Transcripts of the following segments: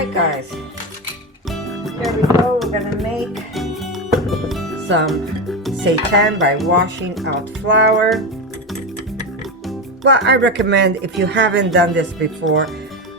Alright guys, here we go. We're gonna make some seitan by washing out flour. Well, I recommend, if you haven't done this before,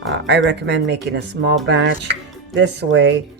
I recommend making a small batch. This way,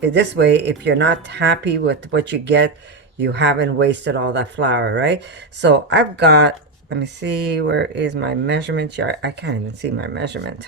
if you're not happy with what you get, you haven't wasted all that flour, right? So I've got, let me see, where is my measurement here? I can't even see my measurement.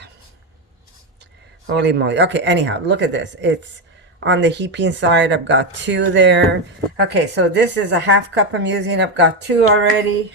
Holy moly. Okay, anyhow, look at this. It's on the heaping side. I've got 2 there. Okay, so this is a half cup I'm using. I've got 2 already.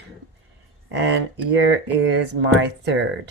And here is my 3rd.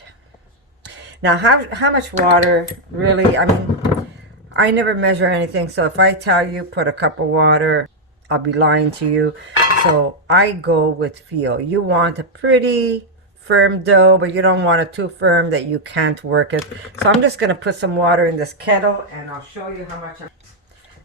Now, how much water, really? I mean, I never measure anything. So if I tell you put a cup of water, I'll be lying to you. So I go with feel. You want a pretty firm dough, but you don't want it too firm that you can't work it. So I'm just going to put some water in this kettle, and I'll show you how much.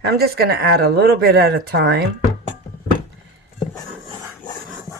I'm just going to add a little bit at a time,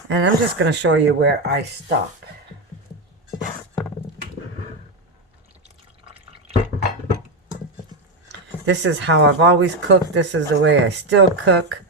and I'm just going to show you where I stop. This is how I've always cooked. This is the way I still cook.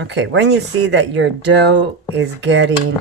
Okay, when you see that your dough is getting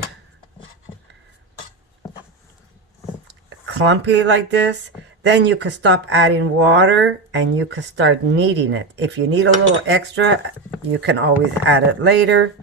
clumpy like this, then you could stop adding water and you could start kneading it. If you need a little extra, you can always add it later.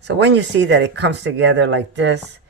So when you see that it comes together like this,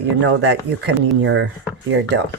you know that you can knead your dough.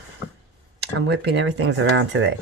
I'm whipping everything's around today.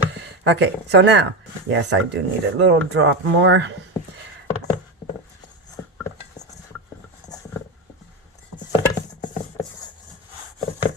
Okay, so now, yes, I do need a little drop more.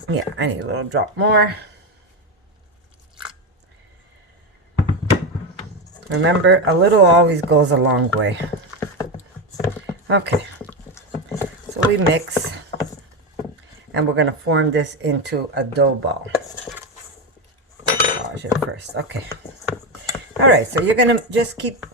Yeah, I need a little drop more. Remember, a little always goes a long way. Okay, so we mix, and we're going to form this into a dough ball. Wash it first. Okay. All right, so you're going to just keep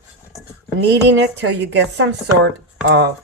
kneading it till you get some sort of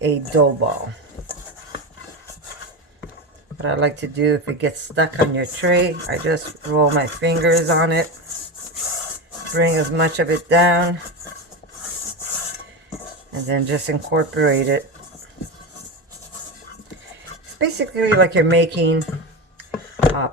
a dough ball. What I like to do, if it gets stuck on your tray, I just roll my fingers on it, bring as much of it down, and then just incorporate it. It's basically like you're making a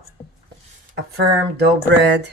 firm dough bread,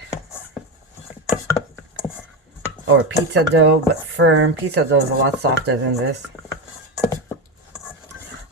or pizza dough, but firm. Pizza dough is a lot softer than this.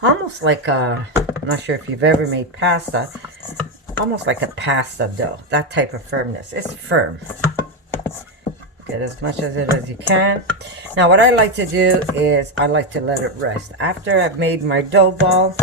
Almost like a, I'm not sure if you've ever made pasta, almost like a pasta dough, that type of firmness. It's firm. Get as much of it as you can. Now what I like to do is I like to let it rest. After I've made my dough ball,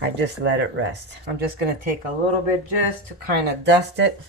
I just let it rest. I'm just going to take a little bit just to kind of dust it.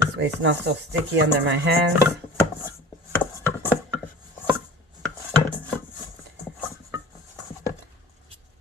This way it's not so sticky under my hands.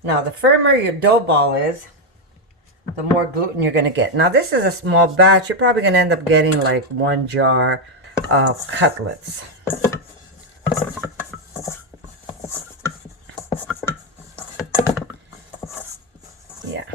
Now, the firmer your dough ball is, the more gluten you're going to get. Now, this is a small batch. You're probably going to end up getting like 1 jar of cutlets. Yeah.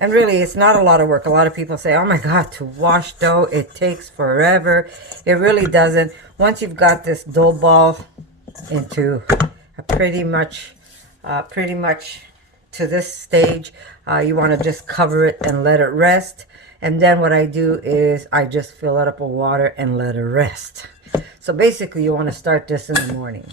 And really, it's not a lot of work. A lot of people say, oh my God, to wash dough, it takes forever. It really doesn't. Once you've got this dough ball into a pretty much to this stage, you want to just cover it and let it rest. And then what I do is I just fill it up with water and let it rest. So basically you want to start this in the morning.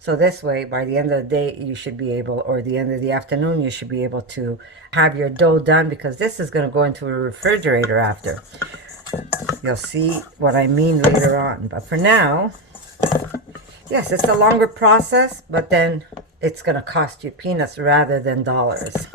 So this way, by the end of the day, you should be able, or the end of the afternoon, you should be able to have your dough done, because this is going to go into a refrigerator after. You'll see what I mean later on. But for now, yes, it's a longer process, but then it's going to cost you peanuts rather than dollars.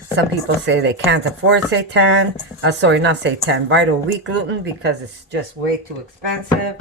Some people say they can't afford seitan. Sorry, not seitan, vital wheat gluten, because it's just way too expensive.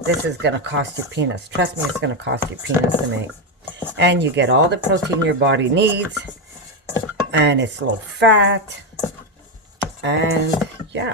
This is going to cost you peanuts. Trust me, it's going to cost you peanuts to make. And you get all the protein your body needs. And it's low fat. And yeah.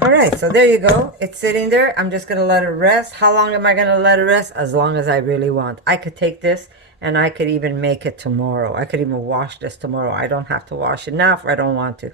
All right, so there you go. It's sitting there. I'm just going to let it rest. How long am I going to let it rest? As long as I really want. I could take this and I could even make it tomorrow. I could even wash this tomorrow. I don't have to wash it now if I don't want to.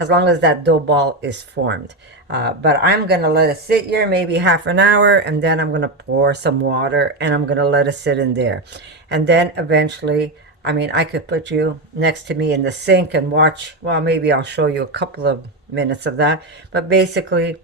as long as that dough ball is formed. But I'm going to let it sit here maybe half an hour, and then I'm going to pour some water and I'm going to let it sit in there. And then eventually, I mean, I could put you next to me in the sink and watch. Well, maybe I'll show you a couple of minutes of that. But basically,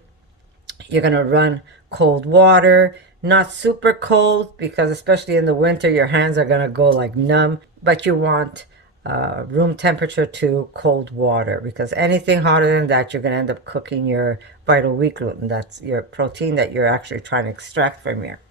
you're going to run cold water, not super cold, because especially in the winter, your hands are going to go like numb. But you want room temperature to cold water, because anything hotter than that, you're going to end up cooking your vital wheat gluten. That's your protein that you're actually trying to extract from here.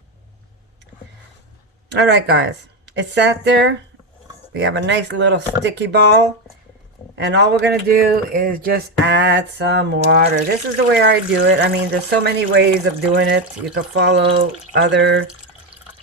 All right, guys, it sat there. We have a nice little sticky ball, and all we're going to do is just add some water. This is the way I do it. I mean, there's so many ways of doing it. You can follow other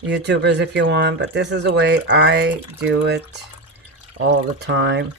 YouTubers if you want, but this is the way I do it all the time.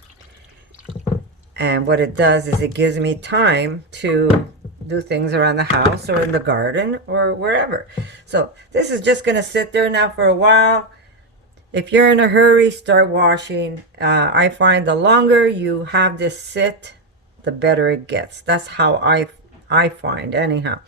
And what it does is it gives me time to do things around the house or in the garden or wherever. So this is just going to sit there now for a while. If you're in a hurry, start washing. I find the longer you have this sit, the better it gets. That's how I find anyhow.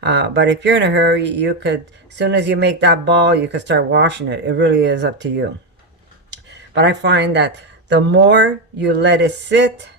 But if you're in a hurry, you could, as soon as you make that ball, you could start washing it. It really is up to you. But I find that the more you let it sit,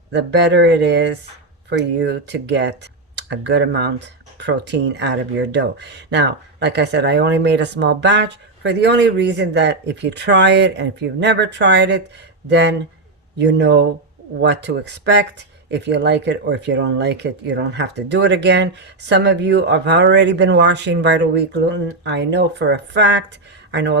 the better it is for you to get a good amount of protein out of your dough. Now, like I said, I only made a small batch for the only reason that if you try it, and if you've never tried it, then you know what to expect. If you like it or if you don't like it, you don't have to do it again. Some of you have already been washing vital wheat gluten. I know for a fact. I know a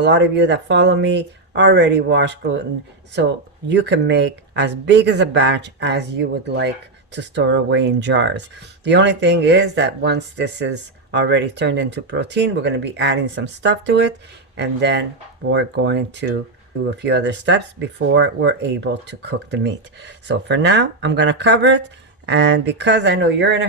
lot of you that follow me already wash gluten, so you can make as big as a batch as you would like to store away in jars. The only thing is that once this is already turned into protein, we're going to be adding some stuff to it, and then we're going to do a few other steps before we're able to cook the meat. So for now, I'm going to cover it, and because I know you're in a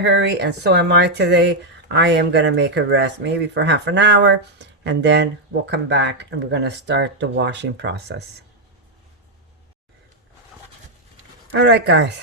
hurry and so am I today, I am going to make a rest maybe for half an hour, and then we'll come back and we're going to start the washing process. All right, guys,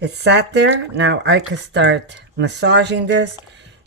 it sat there. Now I could start massaging this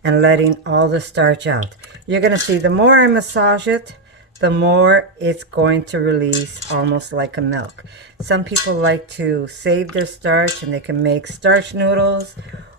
and letting all the starch out. You're going to see the more I massage it, the more it's going to release, almost like a milk. Some people like to save their starch and they can make starch noodles,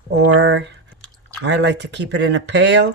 or I like to keep it in a pail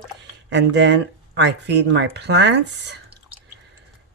and then I feed my plants.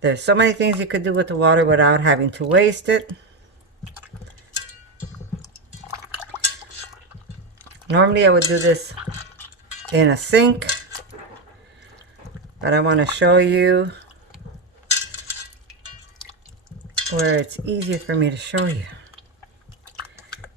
There's so many things you could do with the water without having to waste it. Normally I would do this in a sink, but I want to show you where it's easier for me to show you.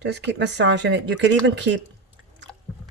Just keep massaging it. You could even keep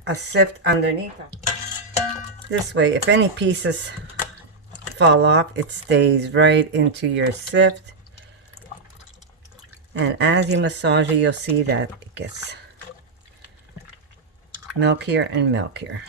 a sift underneath. This way, if any pieces fall off, it stays right into your sift. And as you massage it, you'll see that it gets milkier and milkier.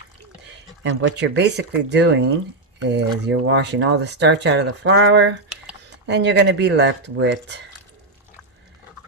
And what you're basically doing is you're washing all the starch out of the flour, and you're going to be left with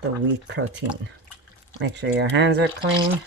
the wheat protein. Make sure your hands are clean.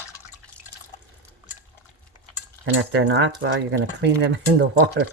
And if they're not, well, you're going to clean them in the water.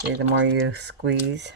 See, the more you squeeze,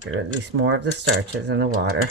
get at least more of the starches in the water.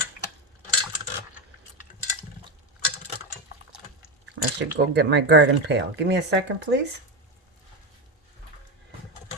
I should go get my garden pail. Give me a second, please.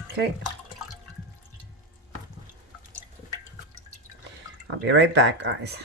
Okay. I'll be right back, guys.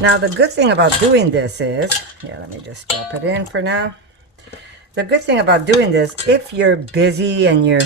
Now, the good thing about doing this is, yeah, let me just drop it in for now. The good thing about doing this, if you're busy and you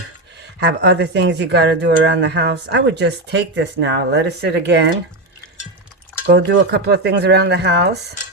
have other things you got to do around the house, I would just take this now, let it sit again, go do a couple of things around the house,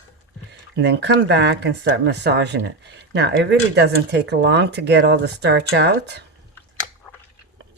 and then come back and start massaging it. Now, it really doesn't take long to get all the starch out,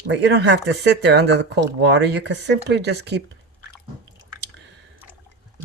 but you don't have to sit there under the cold water. You can simply just keep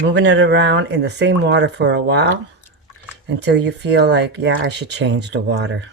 moving it around in the same water for a while. until you feel like, yeah, I should change the water.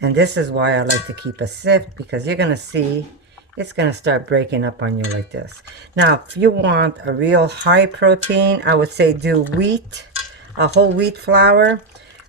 And this is why I like to keep a sift, because you're going to see it's going to start breaking up on you like this. Now, if you want a real high protein, I would say do wheat, a whole wheat flour.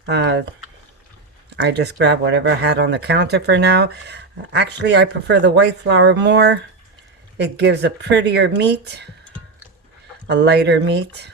I just grabbed whatever I had on the counter for now. Actually, I prefer the white flour more. It gives a prettier meat, a lighter meat.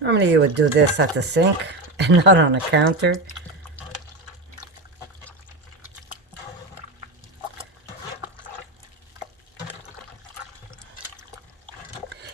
Normally you would do this at the sink and not on the counter.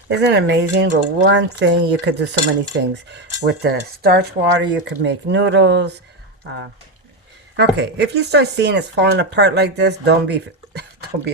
Isn't it amazing? But one thing, you could do so many things. With the starch water, you could make noodles. Okay, if you start seeing it's falling apart like this, don't be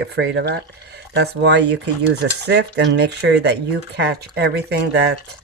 afraid of that. That's why you could use a sift and make sure that you catch everything that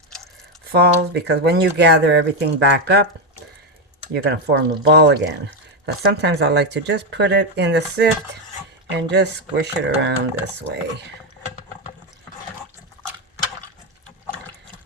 falls, because when you gather everything back up, you're going to form a ball again. But sometimes I like to just put it in the sift and just squish it around this way.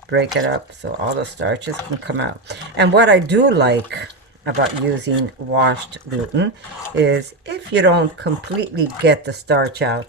Break it up so all the starches can come out. And what I do like about using washed gluten is if you don't completely get the starch out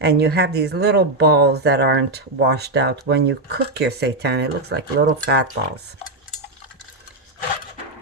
and you have these little balls that aren't washed out, when you cook your seitan, it looks like little fat balls.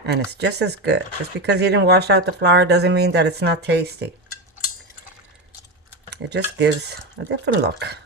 And it's just as good. Just because you didn't wash out the flour doesn't mean that it's not tasty. It just gives a different look.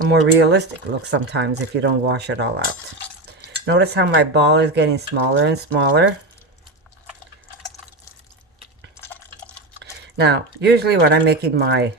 A more realistic look sometimes if you don't wash it all out. Notice how my ball is getting smaller and smaller. Now, usually when I'm making my,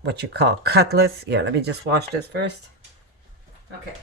what you call cutlets, yeah, let me just wash this first. Okay.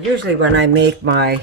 Usually when I make my,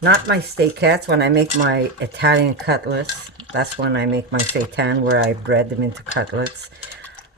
not my steakettes, when I make my Italian cutlets, that's when I make my seitan, where I bread them into cutlets.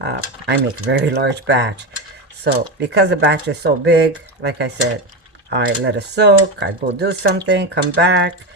I make a very large batch. So, because the batch is so big, like I said, I let it soak, I go do something, come back.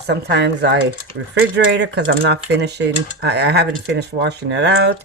Sometimes I refrigerate it because I'm not finishing, I haven't finished washing it out.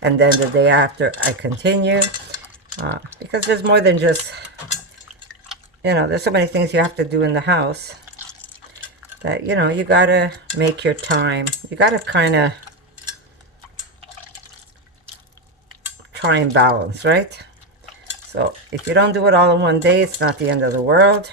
And then the day after, I continue. Because there's more than just, you know, there's so many things you have to do in the house that, you know, you gotta make your time. You gotta kind of try and balance, right? So if you don't do it all in one day, it's not the end of the world.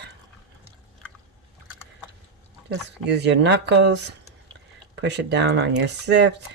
Just use your knuckles, push it down on your sift.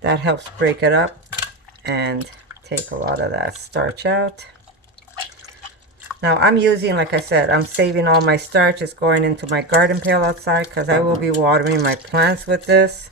That helps break it up and take a lot of that starch out. Now I'm using, like I said, I'm saving all my starch. It's going into my garden pail outside because I will be watering my plants with this.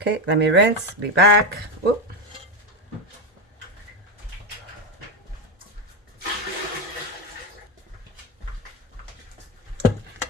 Okay, let me rinse, be back. Whoop.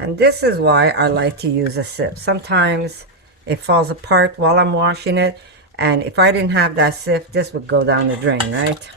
And this is why I like to use a sieve. Sometimes it falls apart while I'm washing it, and if I didn't have that sieve, this would go down the drain, right?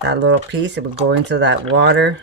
That little piece, it would go into that water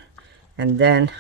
and then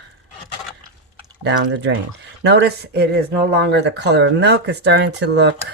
down the drain. Notice it is no longer the color of milk. It's starting to look,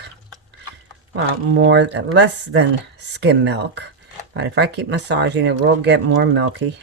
well, less than skim milk. But if I keep massaging, it will get more milky.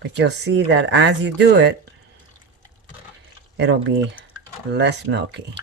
But you'll see that as you do it, it'll be less milky.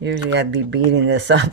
Usually I'd be beating this up,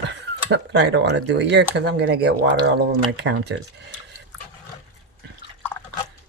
but I don't want to do it here because I'm going to get water all over my counters.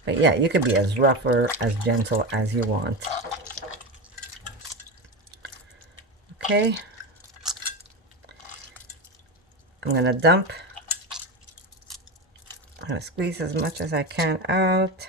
But yeah, you could be as rough or as gentle as you want. Okay. I'm going to dump. I'm going to squeeze as much as I can out.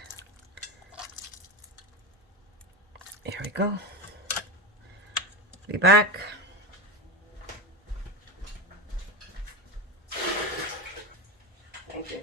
Here we go. Be back. Thank you.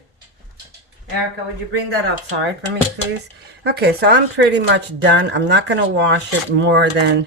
Erica, would you bring that outside for me, please? Okay, so I'm pretty much done. I'm not going to wash it more than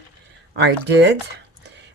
I did.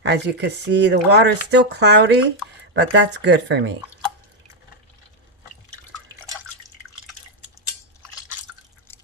As you can see, the water is still cloudy, but that's good for me.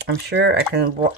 I'm sure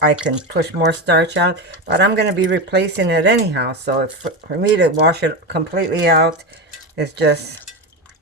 I can push more starch out, but I'm going to be replacing it anyhow. So if, for me to wash it completely out is just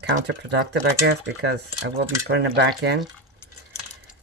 counterproductive, I guess, because I will be putting it back in.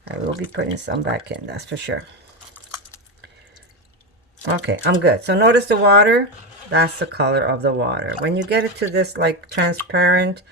I will be putting some back in, that's for sure. Okay, I'm good. So notice the water. That's the color of the water. When you get it to this like transparent,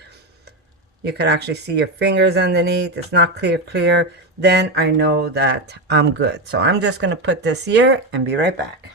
you can actually see your fingers underneath. It's not clear. Then I know that I'm good. So I'm just going to put this here and be right back.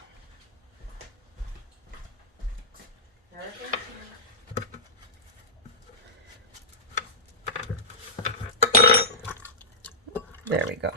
There we go.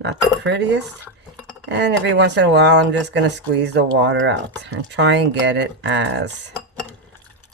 Not the prettiest. And every once in a while, I'm just going to squeeze the water out and try and get it as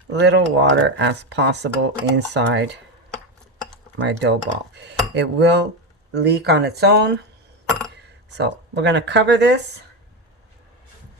little water as possible inside my dough ball. It will leak on its own. So we're going to cover this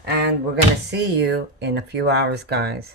and we're going to see you in a few hours, guys.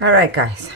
All right, guys.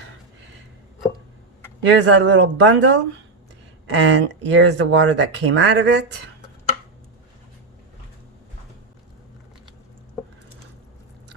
Here's our little bundle and here's the water that came out of it.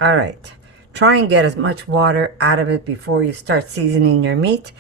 All right, try and get as much water out of it before you start seasoning your meat.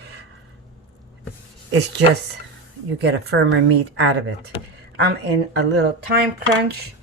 It's just you get a firmer meat out of it. I'm in a little time crunch,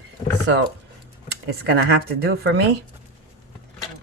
so it's gonna have to do for me.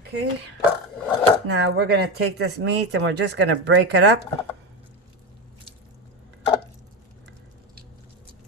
Okay, now we're gonna take this meat and we're just gonna break it up.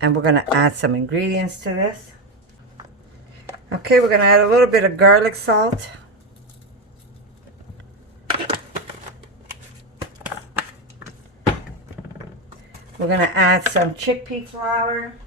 And we're gonna add some ingredients to this. Okay, we're going to add a little bit of garlic salt. We're going to add some chickpea flour.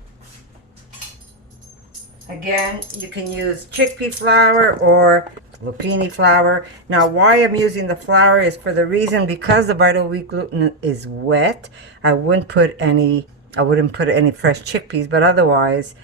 Again, you can use chickpea flour or lupini flour. Now, why I'm using the flour is for the reason because the vital wheat gluten is wet. I wouldn't put any fresh chickpeas, but otherwise,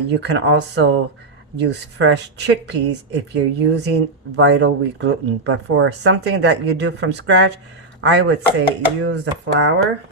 you can also use fresh chickpeas if you're using vital wheat gluten. But for something that you do from scratch, I would say use the flour.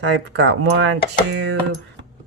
So I've got 1, 2,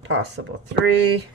possible 3,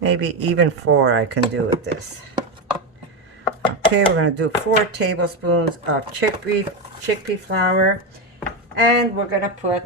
maybe even 4 I can do with this. Okay, we're going to do 4 tablespoons of chickpea flour, and we're going to put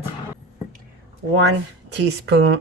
1 tablespoon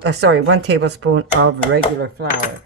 of regular flour.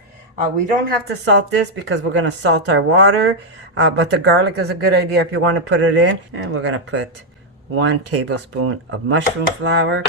We don't have to salt this because we're going to salt our water, but the garlic is a good idea if you want to put it in. And we're going to put 1 tablespoon of mushroom flour.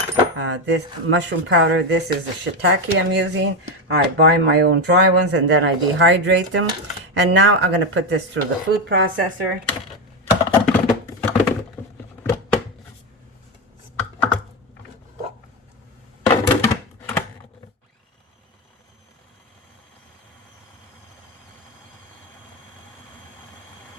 This mushroom powder, this is the shiitake I'm using. I buy my own dry ones and then I dehydrate them. And now I'm going to put this through the food processor.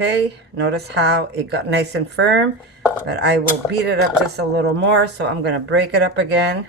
Okay, notice how it got nice and firm, but I will beat it up just a little more, so I'm going to break it up again.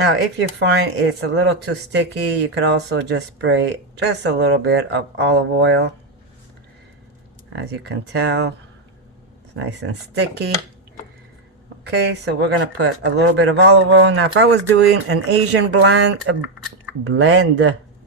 Now, if you find it's a little too sticky, you could also just spray just a little bit of olive oil. As you can tell, it's nice and sticky. Okay, so we're going to put a little bit of olive oil. Now, if I was doing an Asian blend,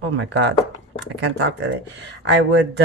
oh my God. I can't talk today. I would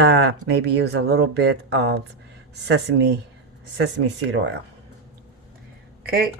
maybe use a little bit of sesame seed oil. Okay.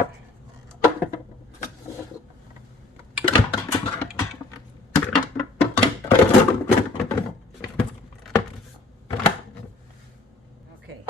Okay.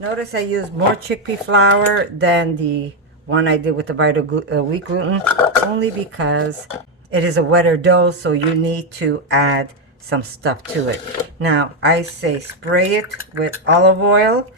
Notice I used more chickpea flour than the one I did with the vital wheat gluten, only because it is a wetter dough, so you need to add some stuff to it. Now, I say spray it with olive oil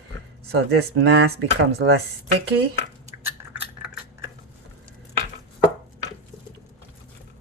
so this mass becomes less sticky.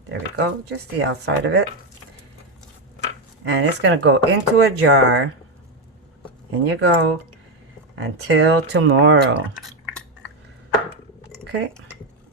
There we go, just the outside of it. And it's going to go into a jar. In you go until tomorrow. Okay,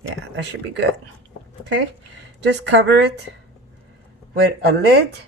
yeah, that should be good. Okay, just cover it with a lid,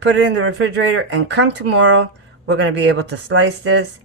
put it in the refrigerator, and come tomorrow, we're going to be able to slice this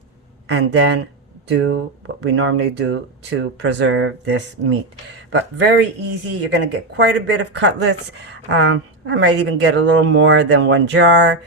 and then do what we normally do to preserve this meat. But very easy. You're going to get quite a bit of cutlets. I might even get a little more than one jar,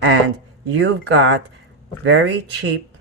and you've got very cheap,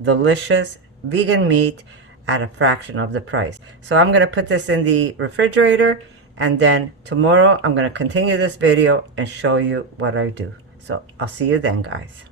delicious vegan meat at a fraction of the price. So I'm going to put this in the refrigerator, and then tomorrow I'm going to continue this video and show you what I do. So I'll see you then, guys.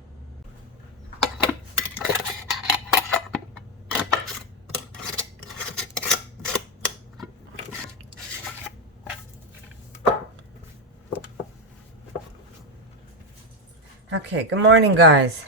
Okay, good morning, guys.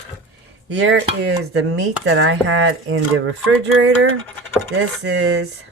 Here is the meat that I had in the refrigerator. This is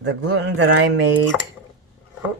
the gluten that I made. Oh,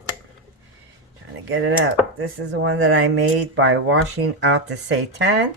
trying to get it out. This is the one that I made by washing out the seitan,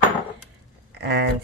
and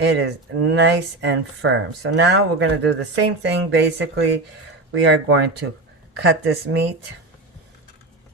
it is nice and firm. So now we're going to do the same thing. Basically, we are going to cut this meat.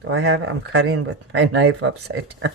Do I have it? I'm cutting with my knife upside down.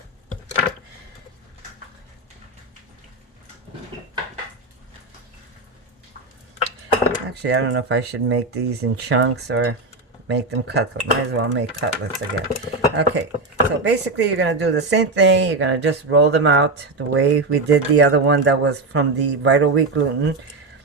Actually, I don't know if I should make these in chunks or make them cutlets. Might as well make cutlets again. Okay, so basically you're going to do the same thing. You're going to just roll them out the way we did the other one that was from the Vital Wheat gluten.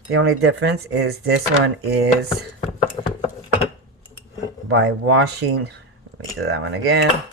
The only difference is this one is by washing. Let me do that one again.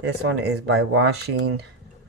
This one is by washing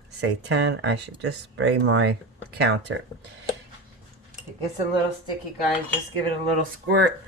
seitan. I should just spray my counter. If it gets a little sticky, guys, just give it a little squirt,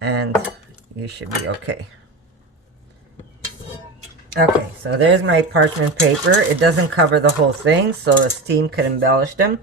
and you should be okay. Okay, so there's my parchment paper. It doesn't cover the whole thing, so the steam could embellish them.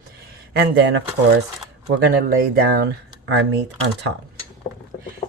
And then, of course, we're going to lay down our meat on top.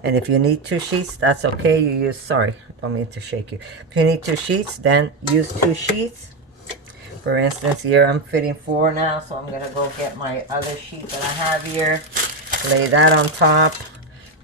And if you need 2 sheets, that's okay. You use, sorry, I don't mean to shake you. If you need 2 sheets, then use 2 sheets. For instance, here I'm fitting 4 now, so I'm going to go get my other sheet that I have here, lay that on top,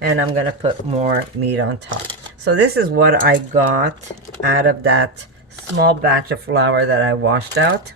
and I'm going to put more meat on top. So this is what I got out of that small batch of flour that I washed out.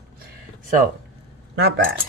So, not bad.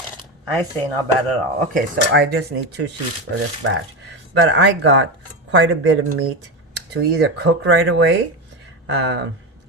I say not bad at all. Okay, so I just need 2 sheets for this batch. But I got quite a bit of meat to either cook right away,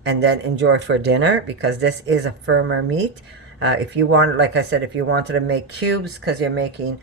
and then enjoy for dinner, because this is a firmer meat. If you want, like I said, if you wanted to make cubes because you're making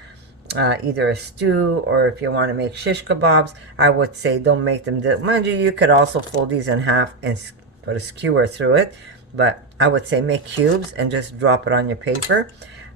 either a stew, or if you want to make shish kebabs, I would say don't make them. Mind you, you could also fold these in half and put a skewer through it, but I would say make cubes and just drop it on your paper.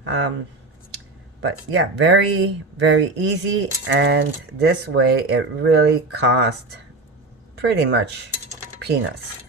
But yeah, very, very easy, and this way it really costs pretty much peanuts.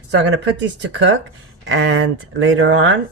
So I'm going to put these to cook, and later on,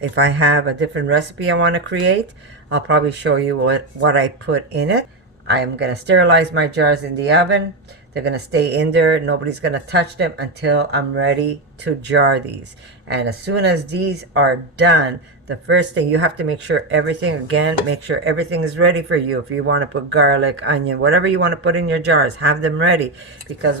if I have a different recipe I want to create, I'll probably show you what I put in it. I'm going to sterilize my jars in the oven. They're going to stay in there. Nobody's going to touch them until I'm ready to jar these. And as soon as these are done, the first thing, you have to make sure everything, again, make sure everything is ready for you. If you want to put garlic, onion, whatever you want to put in your jars, have them ready. Because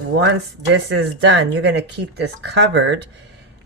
once this is done, you're going to keep this covered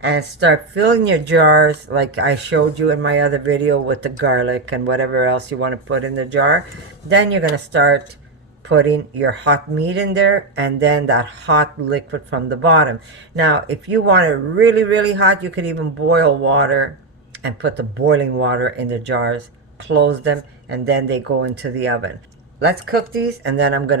and start filling your jars like I showed you in my other video with the garlic and whatever else you want to put in the jar. Then you're going to start putting your hot meat in there, and then that hot liquid from the bottom. Now, if you want it really, really hot, you could even boil water and put the boiling water in the jars, close them, and then they go into the oven. Let's cook these, and then I'm going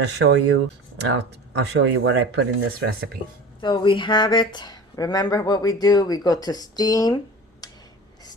to show you, I'll show you what I put in this recipe. So we have it. Remember what we do? We go to steam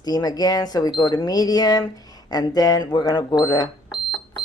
again, so we go to medium, and then we're going to go to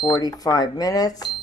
45 minutes.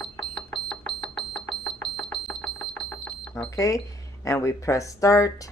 Okay, and we press start,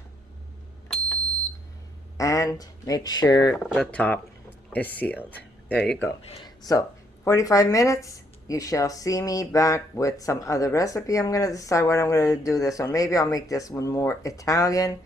and make sure the top is sealed. There you go. So 45 minutes, you shall see me back with some other recipe. I'm going to decide what I'm going to do this one. Maybe I'll make this one more Italian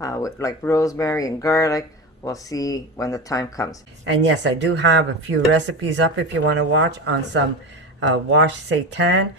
with like rosemary and garlic. We'll see when the time comes. And yes, I do have a few recipes up if you want to watch on some washed seitan.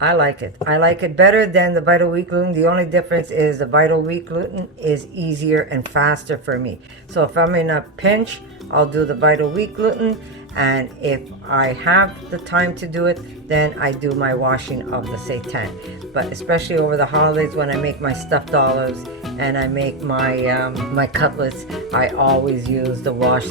I like it. I like it better than the Vital Wheat gluten. The only difference is the Vital Wheat gluten is easier and faster for me. So if I'm in a pinch, I'll do the Vital Wheat gluten. And if I have the time to do it, then I do my washing of the seitan. But especially over the holidays when I make my stuffed olives and I make my my cutlets, I always use the washed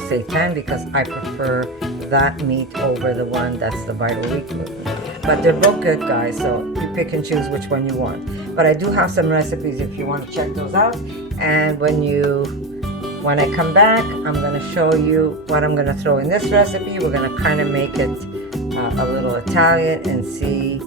seitan because I prefer that meat over the one that's the Vital Wheat gluten. But they're both good, guys, so you pick and choose which one you want. But I do have some recipes if you want to check those out. And when I come back, I'm going to show you what I'm going to throw in this recipe. We're going to kind of make it a little Italian and see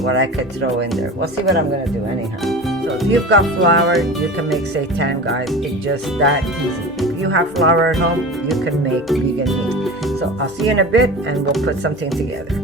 what I could throw in there. We'll see what I'm going to do anyhow. So if you've got flour, you can make seitan, guys. It's just that easy. If you have flour at home, you can make vegan meat. So I'll see you in a bit and we'll put something together.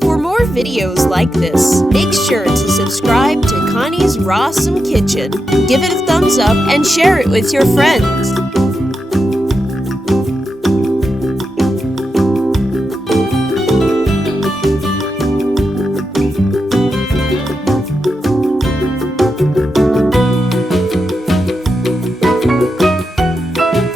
For more videos like this, make sure to subscribe to Connie's RAWsome Kitchen, give it a thumbs up, and share it with your friends.